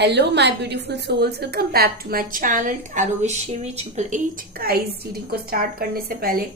Hello my beautiful souls, welcome back to my channel tarot with Shivi 888। Guys, reading को start करने से पहले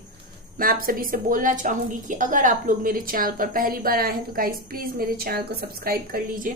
मैं आप सभी से बोलना चाहूंगी कि अगर आप लोग मेरे चैनल पर पहली बार आए हैं तो गाइस प्लीज मेरे चैनल को सब्सक्राइब कर लीजिए।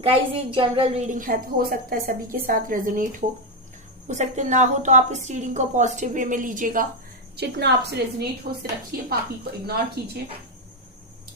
गाइस, एक जनरल रीडिंग है तो हो सकता है सभी के साथ रेजोनेट हो सकता है ना हो, तो आप इस रीडिंग को पॉजिटिव वे में लीजिएगा। जितना आपसे रेजोनेट हो उसे रखिए, बाकी को इग्नोर कीजिए।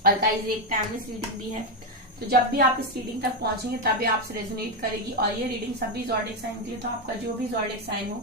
और गाइस, एक टाइमलेस रीडिंग भी है, तो जब भी आप इस रीडिंग तक पहुंचेंगे तभी आपसे रेजोनेट करेगी। और ये रीडिंग सभी ज़ोडिएक साइन के लिए, तो आपका जो भी ज़ोडिएक साइन हो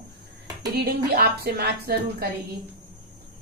ये रीडिंग भी आपसे मैच जरूर करेगी।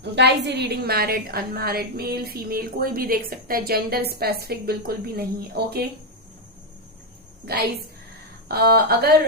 गाइस, ये reading married, unmarried, male female कोई भी देख सकता है, जेंडर स्पेसिफिक बिल्कुल भी नहीं है। ओके गाइस, अगर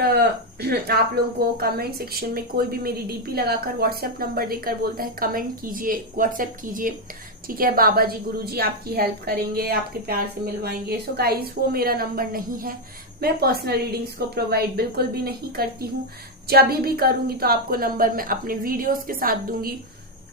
आप लोगों को कमेंट सेक्शन में कोई भी मेरी डीपी लगाकर व्हाट्सएप नंबर देकर बोलता है कमेंट कीजिए, व्हाट्सएप कीजिए, ठीक है, बाबा जी गुरु जी आपकी हेल्प करेंगे, आपके प्यार से मिलवाएंगे। सो गाइस, वो मेरा नंबर नहीं है। मैं पर्सनल रीडिंग्स को प्रोवाइड बिल्कुल भी नहीं करती हूँ। जब भी करूंगी तो आपको नंबर मैं अपने वीडियोस के साथ दूंगी।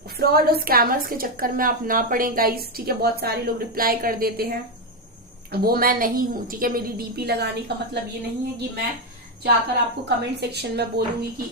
फ्रॉड और स्कैमर्स के चक्कर में आप ना पड़े गाइस, ठीक है। बहुत सारे लोग रिप्लाई कर देते हैं, वो मैं नहीं हूँ, ठीक है। मेरी डीपी लगाने का मतलब ये नहीं है कि मैं जाकर आपको कमेंट सेक्शन में बोलूंगी कि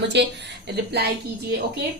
मुझे रिप्लाई कीजिए, ओके,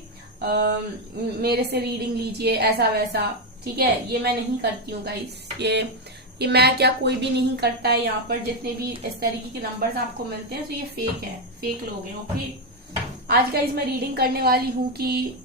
मेरे से रीडिंग लीजिए, ऐसा वैसा, ठीक है। ये मैं नहीं करती हूँ गाइस। ये मैं क्या, कोई भी नहीं करता है यहाँ पर। जितने भी इस तरीके के नंबर्स आपको मिलते हैं तो ये फेक है, फेक लोग हैं, ओके। आज गाइस मैं रीडिंग करने वाली हूँ कि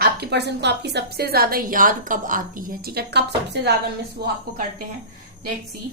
आपके पर्सन को आपकी सबसे ज्यादा याद कब आती है, ठीक है, कब सबसे ज्यादा मिस वो आपको करते हैं। लेट्स सी,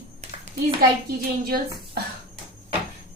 प्लीज गाइड कीजिए एंजल्स।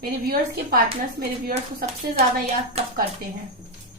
मेरे व्यूअर्स के पार्टनर्स मेरे व्यूअर्स को सबसे ज्यादा याद कब करते हैं,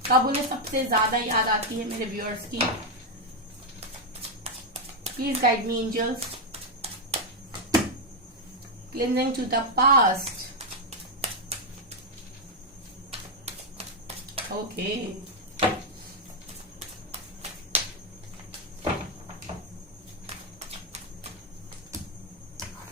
कब उन्हें सबसे ज्यादा याद आती है मेरे व्यूअर्स की। Please guide me angels. Cleansing to the past, okay.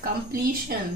Completion,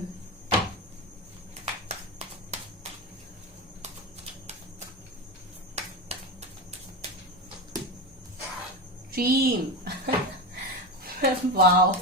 dream। Wow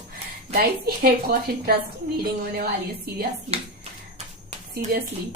guys, ये बहुत इंटरेस्टिंग रीडिंग होने वाली है, seriously seriously.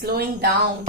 Slowing down,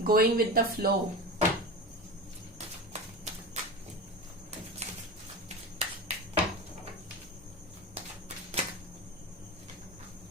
going with the flow,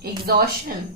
exhaustion,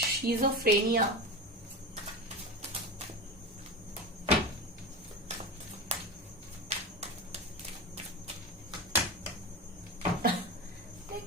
schizophrenia,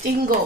Tingo,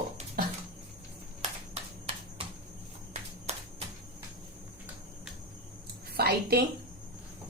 fighting,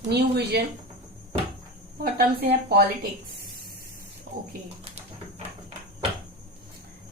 new vision, bottom से है politics, okay.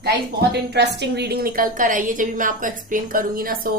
Guys, बहुत interesting reading निकल कर आई है। जब भी मैं आपको एक्सप्लेन करूंगी ना, सो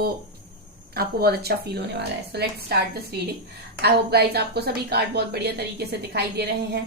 आपको बहुत अच्छा फील होने वाला है। So let's start this reading. I hope guys आपको सभी कार्ड बहुत बढ़िया तरीके से दिखाई दे रहे हैं।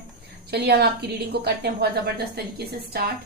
चलिए हम आपकी रीडिंग को करते हैं बहुत जबरदस्त तरीके से स्टार्ट,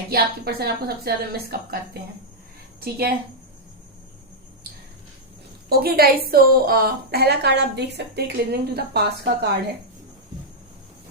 कि आपके पर्सन आपको सबसे ज्यादा मिस कब करते हैं, ठीक है। ओके गाइस, सो पहला कार्ड आप देख सकते हैं, क्लीनिंग टू द पास्ट का कार्ड है,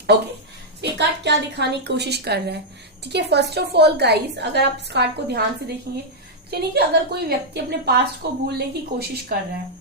ओके। तो ये कार्ड क्या दिखाने की कोशिश कर रहा है, ठीक है। फर्स्ट ऑफ ऑल गाइस, अगर आप इस कार्ड को ध्यान से देखेंगे, यानी कि अगर कोई व्यक्ति अपने पास्ट को भूलने की कोशिश कर रहा है,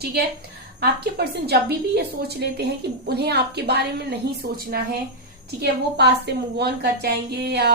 ठीक है, आपके पर्सन जब भी ये सोच लेते हैं कि उन्हें आपके बारे में नहीं सोचना है, ठीक है, वो पास्ट से मूव ऑन कर जाएंगे या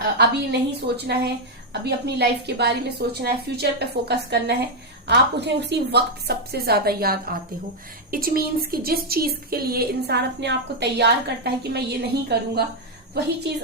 अभी नहीं सोचना है, अभी अपनी लाइफ के बारे में सोचना है, फ्यूचर पे फोकस करना है, आप उन्हें उसी वक्त सबसे ज्यादा याद आते हो। इट मीन्स कि जिस चीज के लिए इंसान अपने आप को तैयार करता है कि मैं ये नहीं करूंगा, वही चीज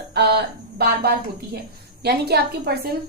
बार बार होती है। यानी कि आपके पर्सन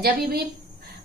जब भी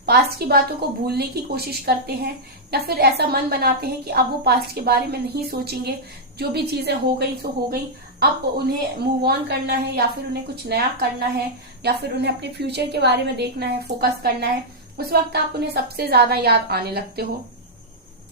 पास्ट की बातों को भूलने की कोशिश करते हैं या फिर ऐसा मन बनाते हैं कि अब वो पास्ट के बारे में नहीं सोचेंगे, जो भी चीजें हो गई सो हो गई, अब उन्हें मूव ऑन करना है या फिर उन्हें कुछ नया करना है या फिर उन्हें अपने फ्यूचर के बारे में देखना है, फोकस करना है, उस वक्त आप उन्हें सबसे ज्यादा याद आने लगते हो।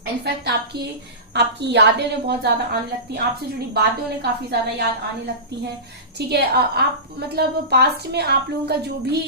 इनफैक्ट आपकी आपकी यादें उन्हें बहुत ज्यादा आने लगती हैं, आपसे जुड़ी बातें उन्हें काफी ज्यादा याद आने लगती हैं। ठीक है, आप मतलब पास्ट में आप लोगों का जो भी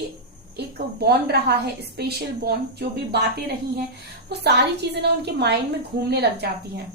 एक बॉन्ड रहा है, स्पेशल बॉन्ड, जो भी बातें रही हैं, वो सारी चीजें ना उनके माइंड में घूमने लग जाती हैं।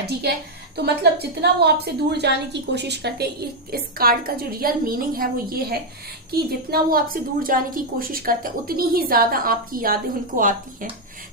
ठीक है, तो मतलब जितना वो आपसे दूर जाने की कोशिश करते हैं, इस कार्ड का जो रियल मीनिंग है वो ये है कि जितना वो आपसे दूर जाने की कोशिश करते हैं उतनी ही ज्यादा आपकी यादें उनको आती हैं।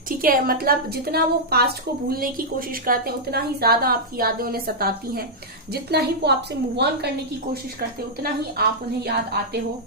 ठीक है, मतलब जितना वो पास्ट को भूलने की कोशिश करते हैं उतना ही ज्यादा आपकी यादें उन्हें सताती हैं। जितना ही वो आपसे मूव ऑन करने की कोशिश करते हैं उतना ही आप उन्हें याद आते हो।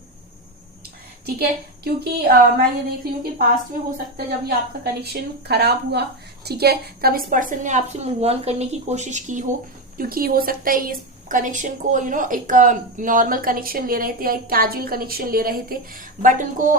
ठीक है, क्योंकि मैं ये देख रही हूँ कि पास्ट में हो सकता है जब ये आपका कनेक्शन खराब हुआ, ठीक है, तब इस पर्सन ने आपसे मूव ऑन करने की कोशिश की हो, क्योंकि हो सकता है इस कनेक्शन को एक नॉर्मल कनेक्शन ले रहे थे या एक कैजुअल कनेक्शन ले रहे थे, बट उनको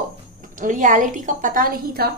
रियलिटी का पता नहीं था,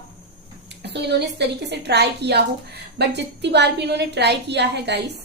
तो इन्होंने इस तरीके से ट्राई किया हो। बट जितनी बार भी इन्होंने ट्राई किया है गाइस,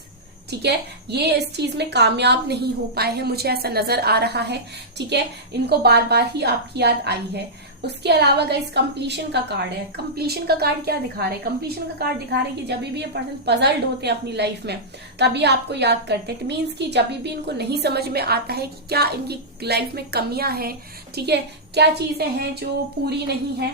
ठीक है, ये इस चीज में कामयाब नहीं हो पाए हैं, मुझे ऐसा नजर आ रहा है। ठीक है, इनको बार बार ही आपकी याद आई है। उसके अलावा गाइस कंप्लीशन का कार्ड है। कंप्लीशन का कार्ड क्या दिखा रहे हैं? कंप्लीशन का कार्ड दिखा रहे हैं कि जब भी ये पर्सन पजल्ड होते हैं अपनी लाइफ में, तभी आपको याद करते हैं। इट मीन्स कि जब भी इनको नहीं समझ में आता है कि क्या इनकी लाइफ में कमियां हैं, ठीक है, क्या चीजें हैं जो पूरी नहीं है,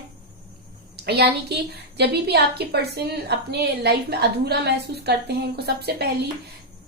यानी कि जब भी आपके पर्सन अपने लाइफ में अधूरा महसूस करते हैं, इनको सबसे पहली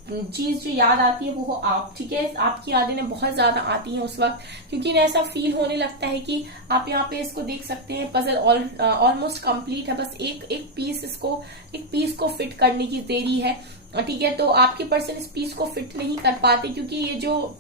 चीज जो याद आती है वो हो आप। ठीक है, आपकी यादें ने बहुत ज्यादा आती हैं उस वक्त, क्योंकि इन्हें ऐसा फील होने लगता है कि आप यहाँ पे इसको देख सकते हैं, पजल ऑलमोस्ट कंप्लीट है, बस एक पीस को फिट करने की देरी है। ठीक है, तो आपके पर्सन इस पीस को फिट नहीं कर पाते, क्योंकि ये जो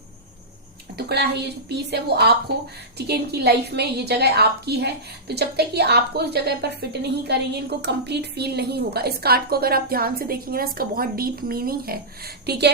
टुकड़ा है, ये जो पीस है वो आप हो। ठीक है, इनकी लाइफ में ये जगह आपकी है, तो जब तक ये आपको उस जगह पर फिट नहीं करेंगे, इनको कंप्लीट फील नहीं होगा। इस कार्ड को अगर आप ध्यान से देखेंगे ना, इसका बहुत डीप मीनिंग है। ठीक है,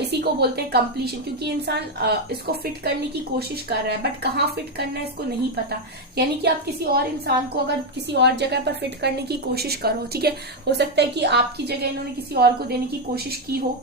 इसी को बोलते हैं कंप्लीशन, क्योंकि इंसान इसको फिट करने की कोशिश कर रहा है, बट कहाँ फिट करना है इसको नहीं पता। यानी कि आप किसी और इंसान को अगर किसी और जगह पर फिट करने की कोशिश करो, ठीक है, हो सकता है कि आपकी जगह इन्होंने किसी और को देने की कोशिश की हो,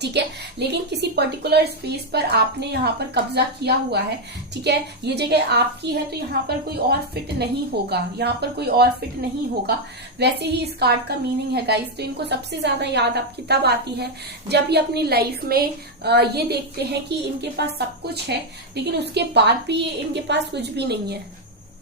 ठीक है, लेकिन किसी पर्टिकुलर स्पेस पर आपने यहाँ पर कब्जा किया हुआ है। ठीक है, ये जगह आपकी है, तो यहाँ पर कोई और फिट नहीं होगा, यहाँ पर कोई और फिट नहीं होगा। वैसे ही इस कार्ड का मीनिंग है गाइस। तो इनको सबसे ज्यादा याद आपकी तब आती है जब ये अपनी लाइफ में ये देखते हैं कि इनके पास सब कुछ है, लेकिन उसके बाद भी इनके पास कुछ भी नहीं है।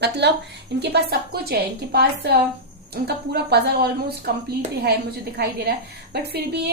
मतलब इनके पास सब कुछ है, इनके पास इनका पूरा पजल ऑलमोस्ट कंप्लीट है, मुझे दिखाई दे रहा है, बट फिर भी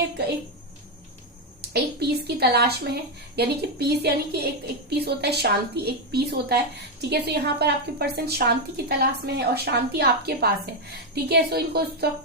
एक पीस की तलाश में है। यानी कि पीस, यानी कि एक पीस होता है शांति, एक पीस होता है। ठीक है, तो यहाँ पर आपके पर्सन शांति की तलाश में है और शांति आपके पास है। ठीक है, सो इनको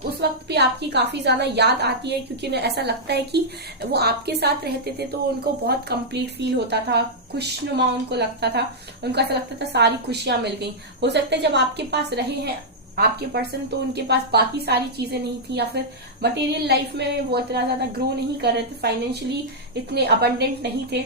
उस वक्त भी आपकी काफी ज्यादा याद आती है, क्योंकि उन्हें ऐसा लगता है कि वो आपके साथ रहते थे तो उनको बहुत कंप्लीट फील होता था, खुशनुमा उनको लगता था, उनको ऐसा लगता था सारी खुशियां मिल गई। हो सकता है जब आपके पास रहे हैं आपके पर्सन, तो उनके पास बाकी सारी चीजें नहीं थी, या फिर मटेरियल लाइफ में वो इतना ज्यादा ग्रो नहीं कर रहे थे, फाइनेंशियली इतने अबंडेंट नहीं थे,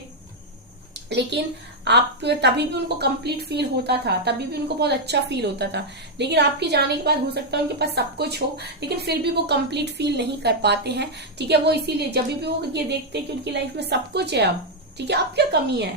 लेकिन आप तभी भी उनको कंप्लीट फील होता था, तभी भी उनको बहुत अच्छा फील होता था। लेकिन आपके जाने के बाद हो सकता है उनके पास सब कुछ हो, लेकिन फिर भी वो कंप्लीट फील नहीं कर पाते हैं। ठीक है, वो इसीलिए जब भी वो ये देखते हैं कि उनकी लाइफ में सब कुछ है अब, ठीक है, अब क्या कमी है,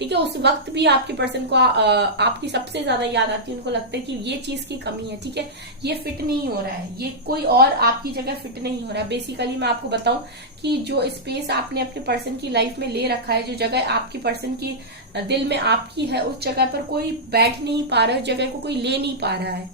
ठीक है, उस वक्त भी आपके पर्सन को आपकी सबसे ज्यादा याद आती है। उनको लगता है कि ये चीज की कमी है, ठीक है, ये फिट नहीं हो रहा है, ये कोई और आपकी जगह फिट नहीं हो रहा है। बेसिकली मैं आपको बताऊं कि जो स्पेस आपने अपने पर्सन की लाइफ में ले रखा है, जो जगह आपके पर्सन की दिल में आपकी है, उस जगह पर कोई बैठ नहीं पा रहा है, उस जगह को कोई ले नहीं पा रहा है।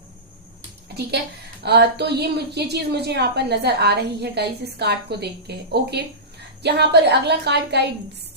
ठीक है, तो ये चीज मुझे यहाँ पर नजर आ रही है गाइस, इस कार्ड को देख के। ओके, यहाँ पर अगला कार्ड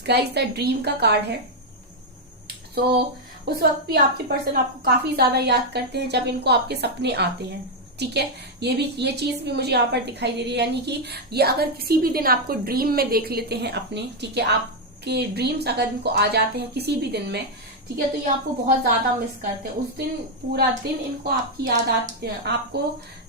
गाइस द ड्रीम का कार्ड है। तो उस वक्त भी आपके पर्सन आपको काफी ज्यादा याद करते हैं जब इनको आपके सपने आते हैं। ठीक है, ये चीज भी मुझे यहाँ पर दिखाई दे रही है, यानी कि ये अगर किसी भी दिन आपको ड्रीम में देख लेते हैं अपने, ठीक है, आपके ड्रीम्स अगर इनको आ जाते हैं किसी भी दिन में, ठीक है, तो ये आपको बहुत ज्यादा मिस करते हैं। उस दिन पूरा दिन इनको आपकी याद आती है,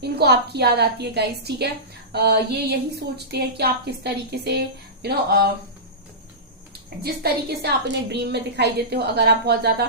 इनको आपकी याद आती है गाइस। ठीक है, ये यही सोचते हैं कि आप किस तरीके से जिस तरीके से आप इन्हें ड्रीम में दिखाई देते हो, अगर आप बहुत ज्यादा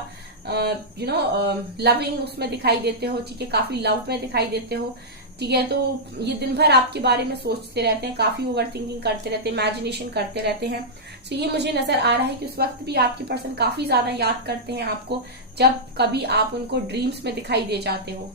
लविंग उसमें दिखाई देते हो, ठीक है, काफी लव में दिखाई देते हो, ठीक है, तो ये दिन भर आपके बारे में सोचते रहते हैं, काफी ओवर थिंकिंग करते रहते हैं, इमेजिनेशन करते रहते हैं। तो ये मुझे नजर आ रहा है कि उस वक्त भी आपके पर्सन काफी ज्यादा याद करते हैं आपको, जब कभी आप उनको ड्रीम्स में दिखाई दे जाते हो।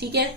ठीक है,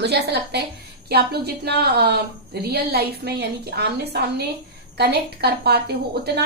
मुझे ऐसा लगता है कि आप लोग जितना रियल लाइफ में यानी कि आमने सामने कनेक्ट कर पाते हो, उतना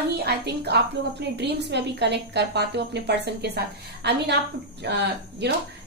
ही आई थिंक आप लोग अपने ड्रीम्स में भी कनेक्ट कर पाते हो अपने पर्सन के साथ। आई मीन आप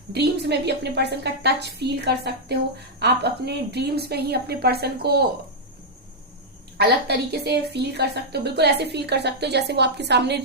ड्रीम्स में भी अपने पर्सन का टच फील कर सकते हो। आप अपने ड्रीम्स में ही अपने पर्सन को अलग तरीके से फील कर सकते हो, बिल्कुल ऐसे फील कर सकते हो जैसे वो आपके सामने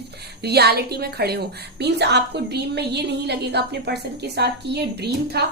रियलिटी में खड़े हो। मीन्स आपको ड्रीम में ये नहीं लगेगा अपने पर्सन के साथ कि ये ड्रीम था,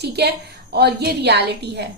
ठीक है, और ये रियलिटी है,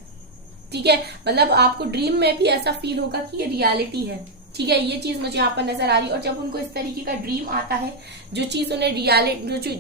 ठीक है। मतलब आपको ड्रीम में भी ऐसा फील होगा कि ये रियलिटी है, ठीक है। ये चीज मुझे यहाँ पर नजर आ रही है। और जब उनको इस तरीके का ड्रीम आता है, जो चीज उन्हें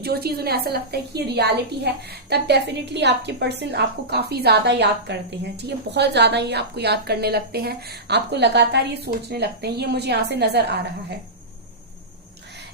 जो चीज उन्हें ऐसा लगता है कि ये रियलिटी है, तब डेफिनेटली आपके पर्सन आपको काफी ज्यादा याद करते हैं, ठीक है। बहुत ज्यादा ये आपको याद करने लगते हैं, आपको लगातार ये सोचने लगते हैं। ये मुझे यहाँ से नजर आ रहा है।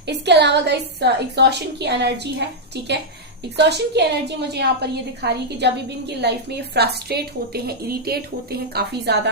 इसके अलावा गाइस एग्जॉशन की एनर्जी है, ठीक है। एग्जॉशन की एनर्जी मुझे यहाँ पर ये दिखा रही है कि जब भी इनकी लाइफ में ये फ्रस्ट्रेट होते हैं, इरिटेट होते हैं काफी ज्यादा,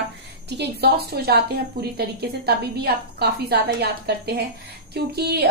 ठीक है, एग्जॉस्ट हो जाते हैं पूरी तरीके से, तभी भी आपको काफी ज्यादा याद करते हैं। क्योंकि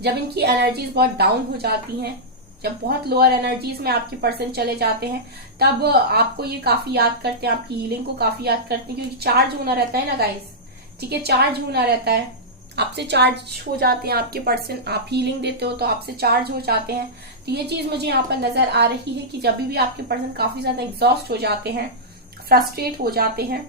जब इनकी एनर्जीज बहुत डाउन हो जाती हैं, जब बहुत लोअर एनर्जीज में आपके पर्सन चले जाते हैं, तब आपको ये काफी याद करते हैं, आपकी हीलिंग को काफी याद करते हैं। क्योंकि चार्ज होना रहता है ना गाइस, ठीक है, चार्ज होना रहता है, आपसे चार्ज हो जाते हैं आपके पर्सन। आप हीलिंग देते हो तो आपसे चार्ज हो जाते हैं। तो ये चीज मुझे यहाँ पर नजर आ रही है कि जब भी आपके पर्सन काफी ज्यादा एग्जॉस्ट हो जाते हैं, फ्रस्ट्रेट हो जाते हैं,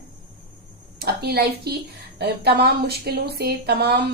अपनी लाइफ की तमाम मुश्किलों से, तमाम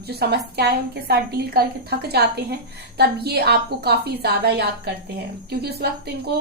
जो समस्याएं उनके साथ डील करके थक जाते हैं, तब ये आपको काफी ज्यादा याद करते हैं। क्योंकि उस वक्त इनको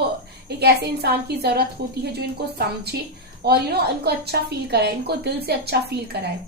एक ऐसे इंसान की जरूरत होती है जो इनको समझे और इनको अच्छा फील कराए, इनको दिल से अच्छा फील कराए,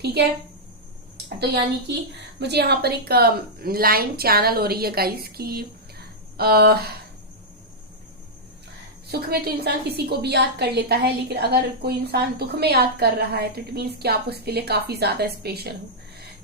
ठीक है। तो यानी कि मुझे यहाँ पर एक लाइन चैनल हो रही है गाइस कि सुख में तो इंसान किसी को भी याद कर लेता है, लेकिन अगर कोई इंसान दुख में याद कर रहा है तो इट मीन्स कि आप उसके लिए काफी ज्यादा स्पेशल हो,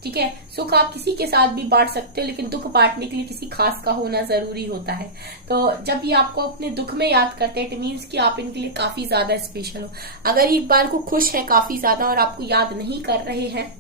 ठीक है। सुख आप किसी के साथ भी बांट सकते हो, लेकिन दुख बांटने के लिए किसी खास का होना जरूरी होता है। तो जब ये आपको अपने दुख में याद करते हैं, इट मीन्स कि आप इनके लिए काफी ज्यादा स्पेशल हो। अगर एक बार को खुश है काफी ज्यादा और आपको याद नहीं कर रहे हैं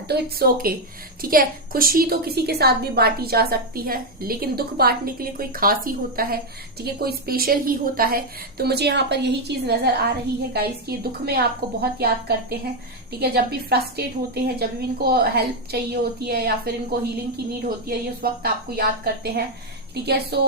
तो इट्स ओके, ठीक है। खुशी तो किसी के साथ भी बांटी जा सकती है, लेकिन दुख बांटने के लिए कोई खास ही होता है, ठीक है, कोई स्पेशल ही होता है। तो मुझे यहाँ पर यही चीज नजर आ रही है गाइस कि दुख में आपको बहुत याद करते हैं, ठीक है। जब भी फ्रस्ट्रेट होते हैं, जब भी इनको हेल्प चाहिए होती है या फिर इनको हीलिंग की नीड होती है, ये उस वक्त आपको याद करते हैं, ठीक है। सो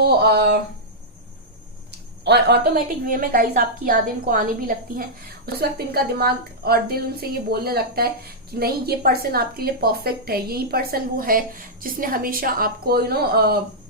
और ऑटोमेटिक वे में गाइस आपकी यादें इनको आने भी लगती हैं। उस वक्त इनका दिमाग और दिल उनसे ये बोलने लगता है कि नहीं, ये पर्सन आपके लिए परफेक्ट है, यही पर्सन वो है जिसने हमेशा आपको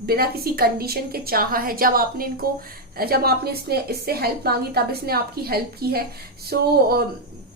बिना किसी कंडीशन के चाहा है। जब आपने इससे हेल्प मांगी तब इसने आपकी हेल्प की है। सो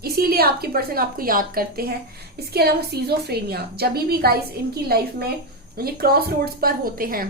इसीलिए आपके पर्सन आपको याद करते हैं। इसके अलावा सीजोफ्रेनिया, जब भी गाइस इनकी लाइफ में ये क्रॉस रोड्स पर होते हैं,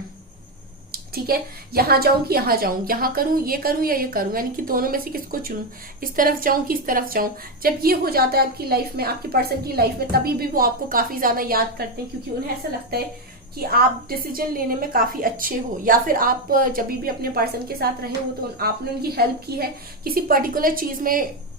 ठीक है, यहाँ जाऊं कि यहाँ जाऊं, यहाँ करूं ये करूं या ये करूं, यानी कि दोनों में से किसको चुनूं, इस तरफ जाऊं कि इस तरफ जाऊं, जब ये हो जाता है आपकी लाइफ में, आपके पर्सन की लाइफ में, तभी भी वो आपको काफी ज्यादा याद करते हैं। क्योंकि उन्हें ऐसा लगता है कि आप डिसीजन लेने में काफी अच्छे हो, या फिर आप जब भी अपने पर्सन के साथ रहे हो तो आपने उनकी हेल्प की है किसी पर्टिकुलर चीज में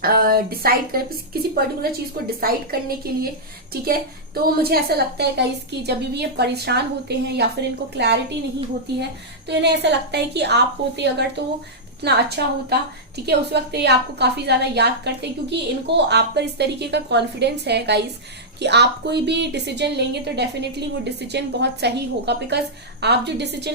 डिसाइड कर, किसी पर्टिकुलर चीज को डिसाइड करने के लिए, ठीक है। तो मुझे ऐसा लगता है गाइस कि जब भी ये परेशान होते हैं या फिर इनको क्लैरिटी नहीं होती है, तो इन्हें ऐसा लगता है कि आप होते अगर तो इतना अच्छा होता, ठीक है। उस वक्त ये आपको काफी ज्यादा याद करते हैं, क्योंकि इनको आप पर इस तरीके का कॉन्फिडेंस है गाइस कि आप कोई भी डिसीजन लेंगे तो डेफिनेटली वो डिसीजन बहुत सही होगा। बिकॉज आप जो डिसीजन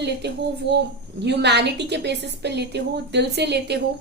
लेते हो वो ह्यूमैनिटी के बेसिस पे लेते हो, दिल से लेते हो,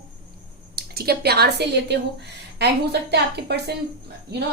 ठीक है, प्यार से लेते हो। एंड हो सकता है आपके पर्सन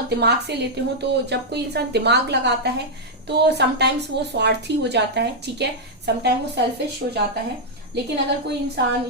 दिमाग से लेते हो। तो जब कोई इंसान दिमाग लगाता है तो समटाइम्स वो स्वार्थी हो जाता है, ठीक है, समटाइम वो सेल्फिश हो जाता है। लेकिन अगर कोई इंसान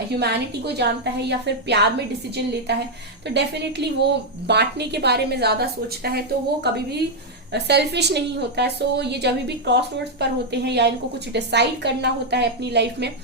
ह्यूमैनिटी को जानता है या फिर प्यार में डिसीजन लेता है, तो डेफिनेटली वो बांटने के बारे में ज्यादा सोचता है, तो वो कभी भी सेल्फिश नहीं होता है। सो ये जब भी क्रॉस रोड्स पर होते हैं या इनको कुछ डिसाइड करना होता है अपनी लाइफ में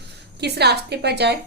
किस रास्ते पर जाए,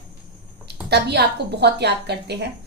तभी आपको बहुत याद करते हैं।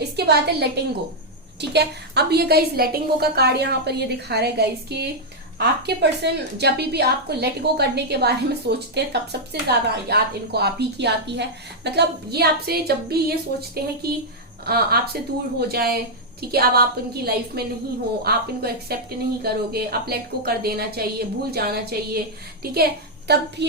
इसके बाद है लेटिंग गो, ठीक है। अब ये गाइस लेटिंग गो का कार्ड यहाँ पर ये दिखा रहा है गाइस कि आपके पर्सन जब भी आपको लेट गो करने के बारे में सोचते हैं, तब सबसे ज्यादा याद इनको आप ही की आती है। मतलब ये आपसे जब भी ये सोचते हैं कि आपसे दूर हो जाए, ठीक है, अब आप उनकी लाइफ में नहीं हो, आप इनको एक्सेप्ट नहीं करोगे, आप लेट गो कर देना चाहिए, भूल जाना चाहिए, ठीक है। तब भी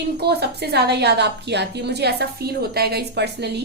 इनको सबसे ज्यादा याद आपकी आती है। मुझे ऐसा फील होता है गाइस पर्सनली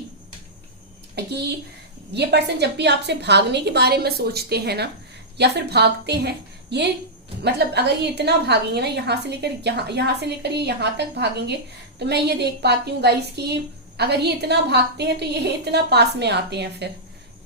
कि ये पर्सन जब भी आपसे भागने के बारे में सोचते हैं ना, या फिर भागते हैं, ये मतलब अगर ये इतना भागेंगे ना, यहाँ से लेकर ये यहाँ तक भागेंगे, तो मैं ये देख पाती हूँ गाइस कि अगर ये इतना भागते हैं तो ये इतना पास में आते हैं फिर।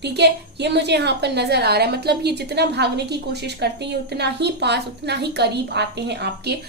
ठीक है, ये मुझे यहाँ पर नजर आ रहा है। मतलब ये जितना भागने की कोशिश करते हैं ये उतना ही पास, उतना ही करीब आते हैं आपके।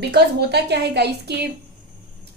बिकॉज होता क्या है गाइस कि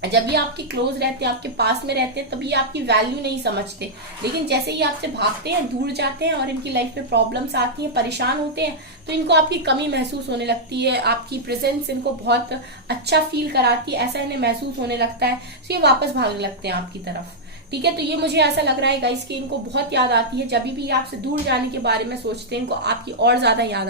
जब भी आपके क्लोज रहते हैं, आपके पास में रहते हैं, तभी आपकी वैल्यू नहीं समझते। लेकिन जैसे ही आपसे भागते हैं, दूर जाते हैं और इनकी लाइफ में प्रॉब्लम्स आती हैं, परेशान होते हैं, तो इनको आपकी कमी महसूस होने लगती है। आपकी प्रेजेंस इनको बहुत अच्छा फील कराती है, ऐसा इन्हें महसूस होने लगता है, तो ये वापस भागने लगते हैं आपकी तरफ। ठीक है, तो ये मुझे ऐसा लग रहा है गाइस कि इनको बहुत याद आती है। जब भी आपसे दूर जाने के बारे में सोचते हैं, इनको आपकी और ज्यादा याद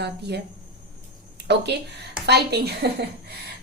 आती है। Okay, fighting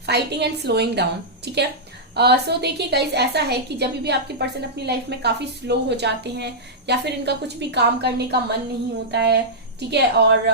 fighting and slowing down. ठीक है, सो देखिए गाइज, ऐसा है कि जब भी आपके पर्सन अपनी लाइफ में काफी स्लो हो जाते हैं, या फिर इनका कुछ भी काम करने का मन नहीं होता है, ठीक है, और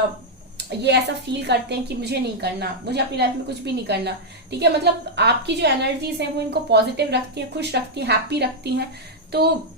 ये ऐसा फील करते हैं कि मुझे नहीं करना, मुझे अपनी लाइफ में कुछ भी नहीं करना। ठीक है, मतलब आपकी जो एनर्जीज है वो इनको पॉजिटिव रखती है, खुश रखती है, हैप्पी रखती हैं। तो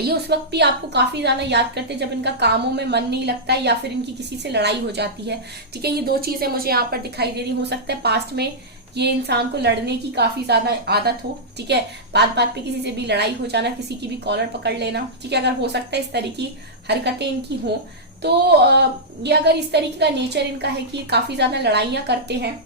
ये उस वक्त भी आपको काफी ज्यादा याद करते हैं जब इनका कामों में मन नहीं लगता है, या फिर इनकी किसी से लड़ाई हो जाती है। ठीक है, ये दो चीजें मुझे यहाँ पर दिखाई दे रही। हो सकता है पास्ट में ये इंसान को लड़ने की काफी ज्यादा आदत हो। ठीक है, बात बात पे किसी से भी लड़ाई हो जाना, किसी की भी कॉलर पकड़ लेना। ठीक है, अगर हो सकता है इस तरह की हरकतें इनकी हो, तो ये अगर इस तरीके का नेचर इनका है कि ये काफी ज्यादा लड़ाइयां करते हैं,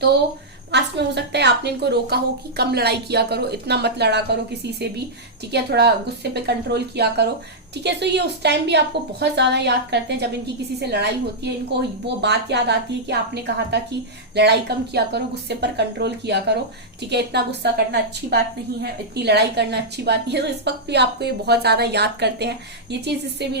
तो पास्ट में हो सकता है आपने इनको रोका हो कि कम लड़ाई किया करो, इतना मत लड़ा करो किसी से भी। ठीक है, थोड़ा गुस्से पे कंट्रोल किया करो। ठीक है, तो ये उस टाइम भी आपको बहुत ज्यादा याद करते हैं जब इनकी किसी से लड़ाई होती है। इनको वो बात याद आती है कि आपने कहा था कि लड़ाई कम किया करो, गुस्से पर कंट्रोल किया करो। ठीक है, इतना गुस्सा करना अच्छी बात नहीं है, इतनी लड़ाई करना अच्छी बात नहीं है। तो इस वक्त भी आपको ये बहुत ज्यादा याद करते हैं। ये चीज इससे भी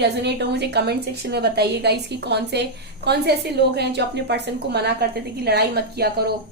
रेजोनेट हो, मुझे कमेंट सेक्शन में बताइएगा इसकी कौन से ऐसे लोग हैं जो अपने पर्सन को मना करते थे कि लड़ाई मत किया करो,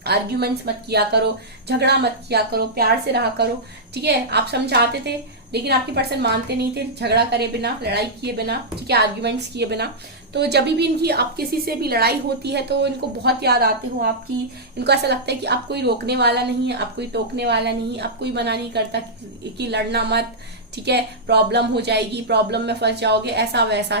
आर्ग्यूमेंट्स मत किया करो, झगड़ा मत किया करो, प्यार से रहा करो। ठीक है, आप समझाते थे लेकिन आपके पर्सन मानते नहीं थे, झगड़ा करे बिना, लड़ाई किए बिना, ठीक है, आर्ग्यूमेंट्स किए बिना। तो जब भी इनकी आप किसी से भी लड़ाई होती है तो इनको बहुत याद आते हो आपकी। इनको ऐसा लगता है कि आप कोई रोकने वाला नहीं है, आप कोई टोकने वाला नहीं है, आप कोई मना नहीं करता कि लड़ना मत। ठीक है, प्रॉब्लम हो जाएगी, प्रॉब्लम में फंस जाओगे, ऐसा वैसा।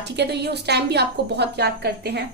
ठीक है, तो ये उस टाइम भी आपको बहुत याद करते हैं।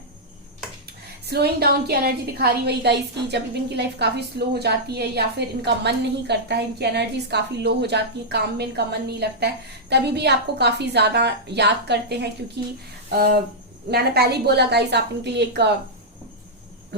स्लोइंग डाउन की एनर्जी दिखा रही वही गाइस की जब भी इनकी लाइफ काफी स्लो हो जाती है, या फिर इनका मन नहीं करता है, इनकी एनर्जीज काफी लो हो जाती है, काम में इनका मन नहीं लगता है, तभी भी आपको काफी ज्यादा याद करते हैं। क्योंकि मैंने पहले ही बोला गाइस, आप इनके लिए एक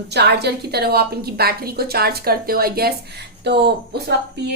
चार्जर की तरह हो, आप इनकी बैटरी को चार्ज करते हो आई गेस। तो उस वक्त भी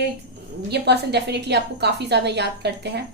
ये पर्सन डेफिनेटली आपको काफी ज्यादा याद करते हैं।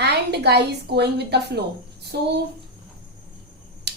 And guys, going with the flow. So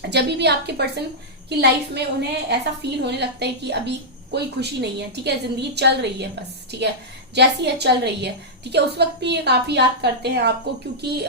जब भी आपके पर्सन की लाइफ में उन्हें ऐसा फील होने लगता है कि अभी कोई खुशी नहीं है, ठीक है, जिंदगी चल रही है बस, ठीक है, जैसी है चल रही है, ठीक है, उस वक्त भी ये काफी याद करते हैं आपको। क्योंकि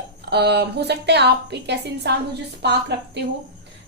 हो सकता है आप एक ऐसे इंसान हो जो स्पार्क रखते हो,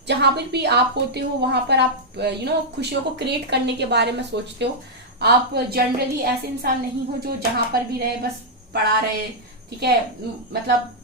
जहां पर भी आप होते हो वहां पर आप खुशियों को क्रिएट करने के बारे में सोचते हो। आप जनरली ऐसे इंसान नहीं हो जो जहां पर भी रहे बस पड़ा रहे, ठीक है, मतलब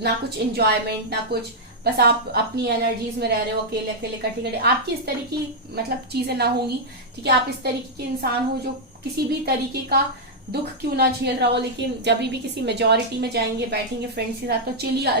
ना कुछ एंजॉयमेंट ना कुछ, बस आप अपनी एनर्जीज में रह रहे हो, अकेले अकेले कटे कटे। आपकी इस तरह की मतलब चीजें ना होंगी। ठीक है, आप इस तरीके के इंसान हो जो किसी भी तरीके का दुख क्यों ना झेल रहा हो, लेकिन जब भी किसी मेजोरिटी में जाएंगे, बैठेंगे फ्रेंड्स के साथ, तो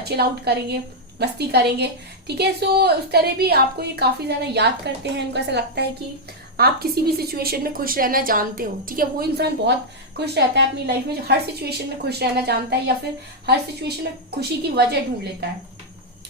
चिल आउट करेंगे, मस्ती करेंगे। ठीक है, सो उस तरह भी आपको ये काफी ज्यादा याद करते हैं। उनको ऐसा लगता है कि आप किसी भी सिचुएशन में खुश रहना जानते हो। ठीक है, वो इंसान बहुत खुश रहता है अपनी लाइफ में, जो हर सिचुएशन में खुश रहना जानता है, या फिर हर सिचुएशन में खुशी की वजह ढूंढ लेता है।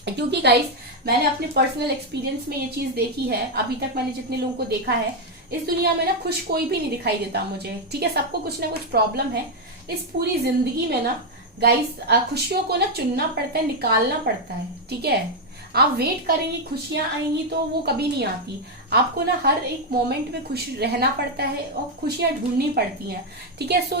क्योंकि गाइस, मैंने अपने पर्सनल एक्सपीरियंस में ये चीज देखी है, अभी तक मैंने जितने लोगों को देखा है, इस दुनिया में ना खुश कोई भी नहीं दिखाई देता मुझे। ठीक है, सबको कुछ ना कुछ प्रॉब्लम है इस पूरी जिंदगी में ना गाइस। खुशियों को ना चुनना पड़ता है, निकालना पड़ता है। ठीक है, आप वेट करेंगे खुशियां आएंगी तो वो कभी नहीं आती। आपको ना हर एक मोमेंट में खुश रहना पड़ता है और खुशियां ढूंढनी पड़ती हैं। ठीक है, सो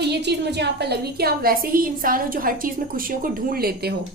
ये चीज मुझे यहाँ पर लग रही कि आप वैसे ही इंसान हो जो हर चीज में खुशियों को ढूंढ लेते हो।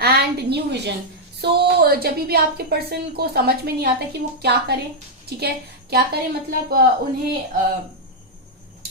And new vision. सो जब भी आपके पर्सन को समझ में नहीं आता कि वो क्या करें, ठीक है, क्या करें, मतलब उन्हें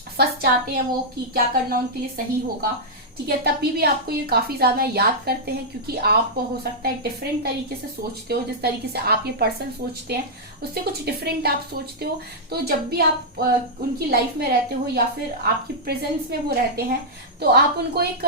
फंस जाते हैं वो कि क्या करना उनके लिए सही होगा। ठीक है, तभी भी आपको ये काफी ज्यादा याद करते हैं, क्योंकि आप हो सकता है डिफरेंट तरीके से सोचते हो। जिस तरीके से आप ये पर्सन सोचते हैं उससे कुछ डिफरेंट आप सोचते हो। तो जब भी आप उनकी लाइफ में रहते हो या फिर आपकी प्रेजेंस में वो रहते हैं, तो आप उनको एक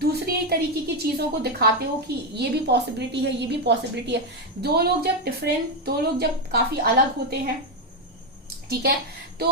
दूसरी तरीके की चीजों को दिखाते हो कि ये भी पॉसिबिलिटी है, ये भी पॉसिबिलिटी है। दो लोग जब काफी अलग होते हैं, ठीक है, तो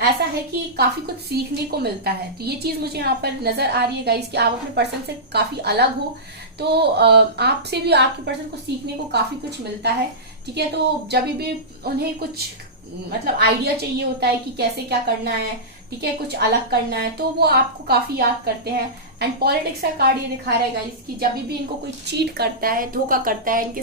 ऐसा है कि काफी कुछ सीखने को मिलता है। तो ये चीज मुझे यहाँ पर नजर आ रही है गाइस कि आप अपने पर्सन से काफी अलग हो, तो आपसे भी आपके पर्सन को सीखने को काफी कुछ मिलता है। ठीक है, तो जब भी उन्हें कुछ मतलब आइडिया चाहिए होता है कि कैसे क्या करना है, ठीक है, कुछ अलग करना है, तो वो आपको काफी याद करते हैं। एंड पॉलिटिक्स का कार्ड ये दिखा रहा है गाइस कि जब भी इनको कोई चीट करता है, धोखा करता है, इनके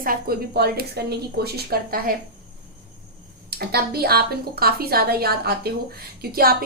साथ कोई भी पॉलिटिक्स करने की कोशिश करता है, तब भी आप इनको काफी ज्यादा याद आते हो, क्योंकि आप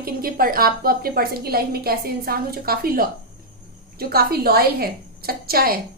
आप अपने पर्सन की लाइफ में कैसे इंसान हो जो काफी लॉयल है, सच्चा है,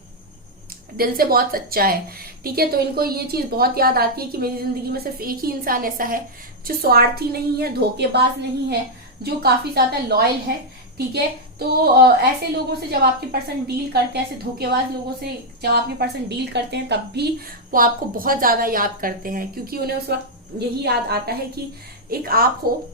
दिल से बहुत सच्चा है। ठीक है, तो इनको ये चीज बहुत याद आती है कि मेरी जिंदगी में सिर्फ एक ही इंसान ऐसा है जो स्वार्थी नहीं है, धोखेबाज नहीं है, जो काफी ज्यादा लॉयल है। ठीक है, तो ऐसे लोगों से जब आपके पर्सन डील करते हैं, ऐसे धोखेबाज लोगों से जब आपके पर्सन डील करते हैं, तब भी वो आपको बहुत ज्यादा याद करते हैं, क्योंकि उन्हें उस वक्त यही याद आता है कि एक आप हो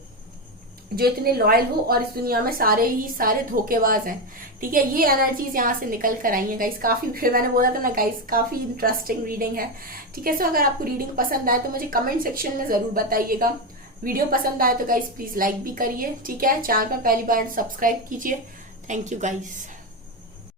जो इतने लॉयल हो और इस दुनिया में सारे धोखेबाज हैं। ठीक है, ये एनर्जीज यहाँ से निकल कर आई हैं गाइस। काफी, फिर मैंने बोला था ना गाइस, काफी इंटरेस्टिंग रीडिंग है। ठीक है, सो अगर आपको रीडिंग पसंद आए तो मुझे कमेंट सेक्शन में जरूर बताइएगा। वीडियो पसंद आए तो गाइस प्लीज लाइक भी करिए। ठीक है, चैनल पर पहली बार सब्सक्राइब कीजिए। Thank you guys.